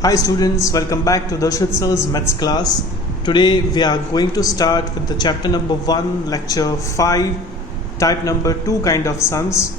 Hi students, welcome back to Darshit Sir's Maths class. Today we are going to start with the chapter number 1, lecture 5, type number 2 kind of sums,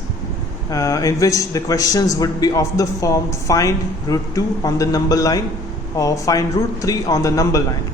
in which the questions would be of the form find root 2 on the number line or find root 3 on the number line.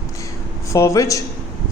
For which,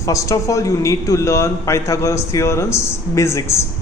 first of all, you need to learn Pythagoras theorem's basics.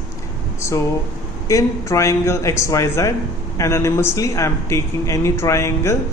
So in triangle XYZ, anonymously I am taking any triangle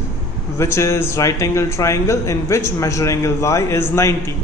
which is right angle triangle in which measure angle y is 90.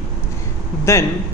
Then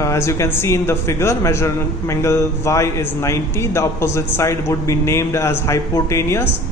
as you can see in the figure, measure angle y is 90. The opposite side would be named as hypotenuse.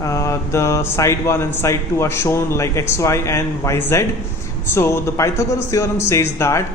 The side 1 and side 2 are shown like xy and yz. So the Pythagoras theorem says that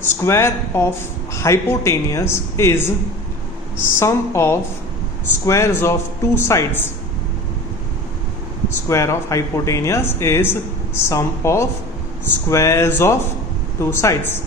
square of hypotenuse is sum of squares of two sides. Square of hypotenuse is sum of squares of two sides.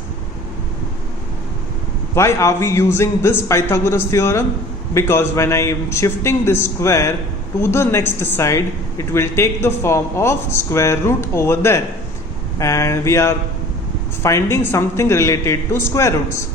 Why are we using this Pythagoras theorem? Because when I am shifting this square to the next side, it will take the form of square root over there, and we are finding something related to square roots.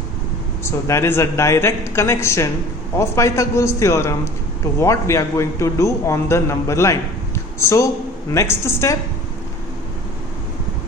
So there is a direct connection of Pythagoras theorem to what we are going to do on the number line. So next step,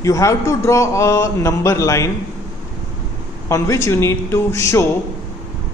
you have to draw a number line on which you need to show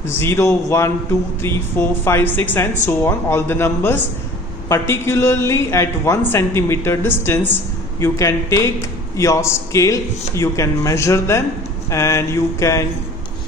0, 1, 2, 3, 4, 5, 6 and so on, all the numbers. Particularly at 1 centimeter distance, you can take your scale, you can measure them and you can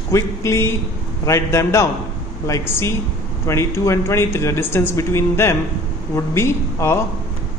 quickly write them down. Like see, 22 and 23, the distance between them would be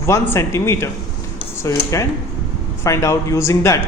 1 centimeter. So you can find out using that.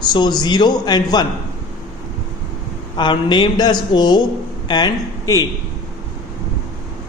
So 0 and 1 I have named as O and A.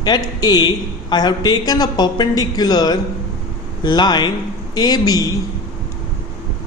At A, I have taken a perpendicular line AB,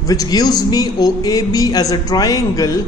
which gives me OAB as a triangle,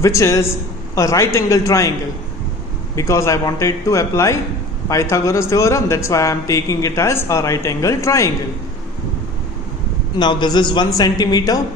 which is a right angle triangle. Because I wanted to apply Pythagoras theorem, that's why I am taking it as a right angle triangle. Now this is 1 centimeter.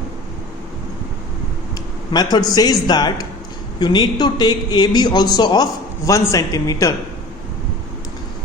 Method says that you need to take AB also of 1 centimeter.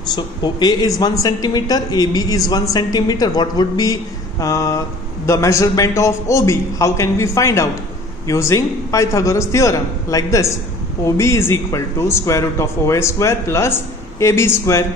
So OA is 1 centimeter, AB is 1 centimeter. What would be the measurement of OB? How can we find out? Using Pythagoras theorem like this. OB is equal to square root of OA square plus AB square.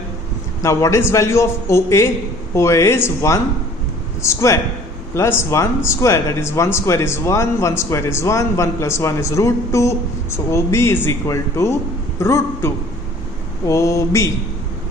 Now what is value of OA? OA is 1 square plus 1 square, that is 1 square is 1, 1 square is 1, 1 plus 1 is root 2. So OB is equal to root 2. OB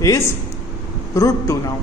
is root 2 now.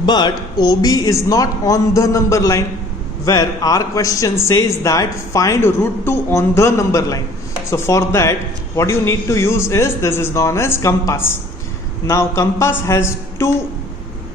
But OB is not on the number line, where our question says that find root 2 on the number line. So for that, what you need to use is, this is known as compass. Now compass has two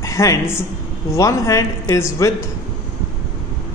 hands. One hand is with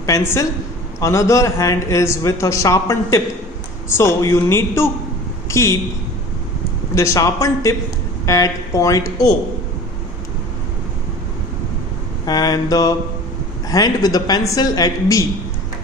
pencil, another hand is with a sharpened tip. So you need to keep the sharpened tip at point O and the hand with the pencil at B.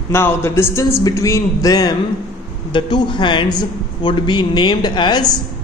Now the distance between them, the two hands, would be named as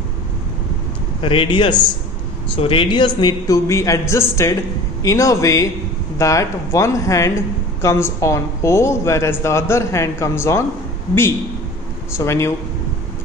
radius. So radius need to be adjusted in a way that one hand comes on O whereas the other hand comes on B. So when you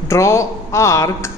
draw arc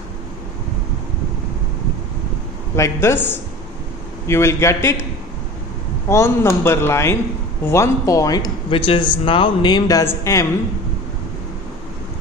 like this, you will get it on number line one point, which is now named as M,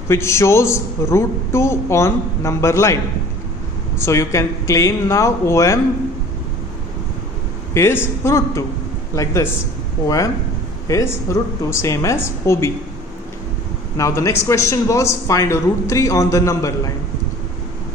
which shows root 2 on number line. So you can claim now OM is root 2 like this. OM is root 2, same as OB. Now the next question was find root 3 on the number line.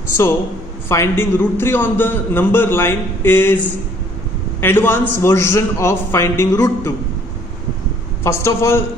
So finding root 3 on the number line is advanced version of finding root 2. First of all,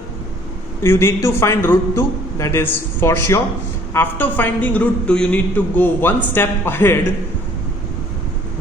you need to find root 2, that is for sure. After finding root 2, you need to go one step ahead,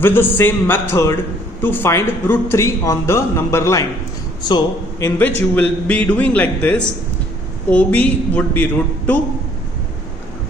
with the same method to find root 3 on the number line. So in which you will be doing like this. OB would be root 2.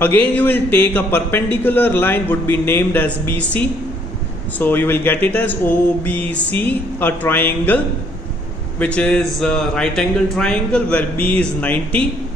Again you will take a perpendicular line, would be named as BC. So you will get it as OBC, a triangle which is a right angle triangle where B is 90.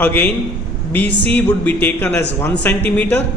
Again BC would be taken as 1 centimeter.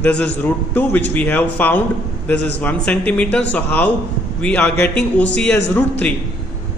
This is root 2 which we have found. This is 1 centimeter. So how we are getting OC as root 3?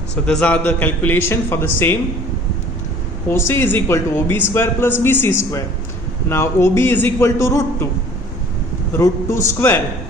So these are the calculation for the same. OC is equal to OB square plus BC square. Now OB is equal to root 2. Root 2 square.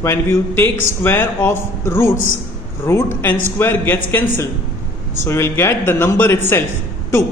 When we take square of roots, root and square gets cancelled. So you will get the number itself 2.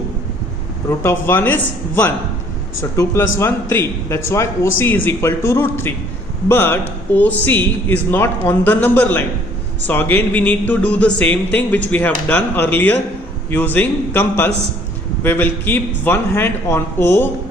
Root of 1 is 1. So 2 plus 1, 3. That's why OC is equal to root 3. But OC is not on the number line. So again we need to do the same thing which we have done earlier using compass. We will keep one hand on O.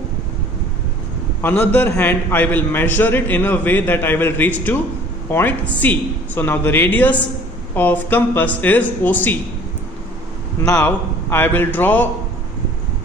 Another hand I will measure it in a way that I will reach to point C. So now the radius of compass is OC. Now I will draw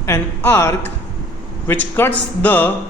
an arc which cuts the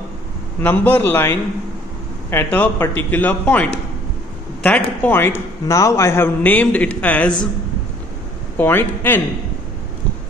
number line at a particular point. That point now I have named it as point N.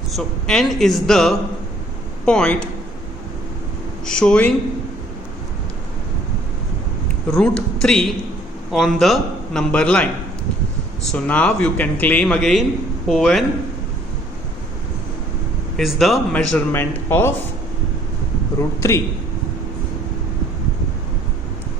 So N is the point showing root 3 on the number line. So now you can claim again ON is the measurement of root 3.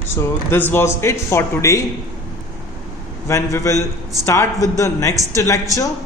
So this was it for today. When we will start with the next lecture,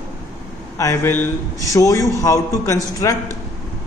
I will show you how to construct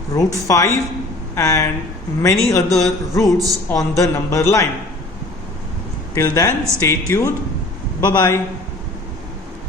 root 5 and many other roots on the number line. Till then, stay tuned. Bye bye.